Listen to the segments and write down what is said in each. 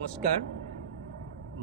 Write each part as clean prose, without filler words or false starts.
নমস্কাৰ,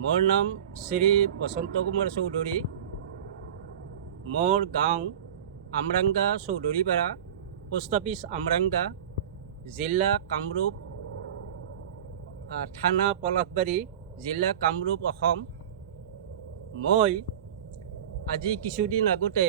মোৰ নাম শ্ৰী বসন্ত কুমাৰ চৌধুৰী। মোৰ গাঁও আমৰাংগা চৌধুৰীপাৰা, পোষ্ট অফিচ আমৰাংগা, জিলা কামৰূপ, থানা পলাশবাৰী, জিলা কামৰূপ, অসম। মই আজি কিছুদিন আগতে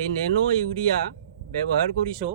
এই নেনো ইউৰিয়া ব্যৱহাৰ কৰিছোঁ।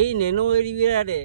এই নেনো ইউৰিয়াৰে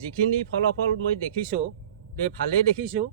যিখিনি ফলাফল মই দেখিছোঁ ভালেই দেখিছোঁ,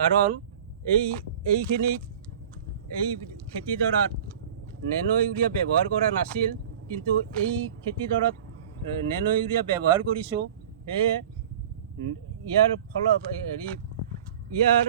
কাৰণ এইখিনিত এই খেতিডৰাত নেনো ইউৰিয়া ব্যৱহাৰ কৰা নাছিল, কিন্তু এই খেতিডৰাত নেনো ইউৰিয়া ব্যৱহাৰ কৰিছোঁ। সেয়ে ইয়াৰ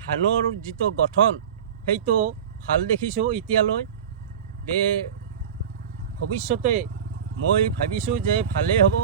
ধানৰ যিটো গঠন সেইটো ভাল দেখিছোঁ এতিয়ালৈ। ভৱিষ্যতে মই ভাবিছোঁ যে ভালেই হ'ব।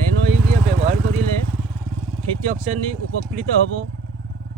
নেনো ইউৰিয়া ব্যৱহাৰ কৰিলে খেতিয়ক শ্ৰেণী উপকৃত হ'ব।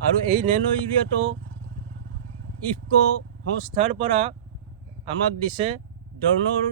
আৰু এই নেনো ইউৰিয়াটো ইফকো সংস্থাৰ পৰা আমাক দিছে। ড্ৰোনৰ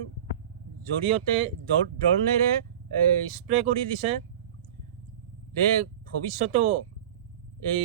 জৰিয়তে ড্ৰোনেৰে স্প্ৰে কৰি দিছে। ভৱিষ্যতেও এই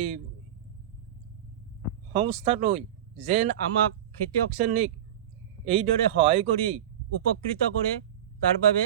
সংস্থাটোই যেন আমাক খেতিয়ক শ্ৰেণীক এইদৰে সহায় কৰি উপকৃত কৰে, তাৰ বাবে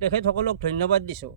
তেখেতসকলক ধন্যবাদ দিছোঁ।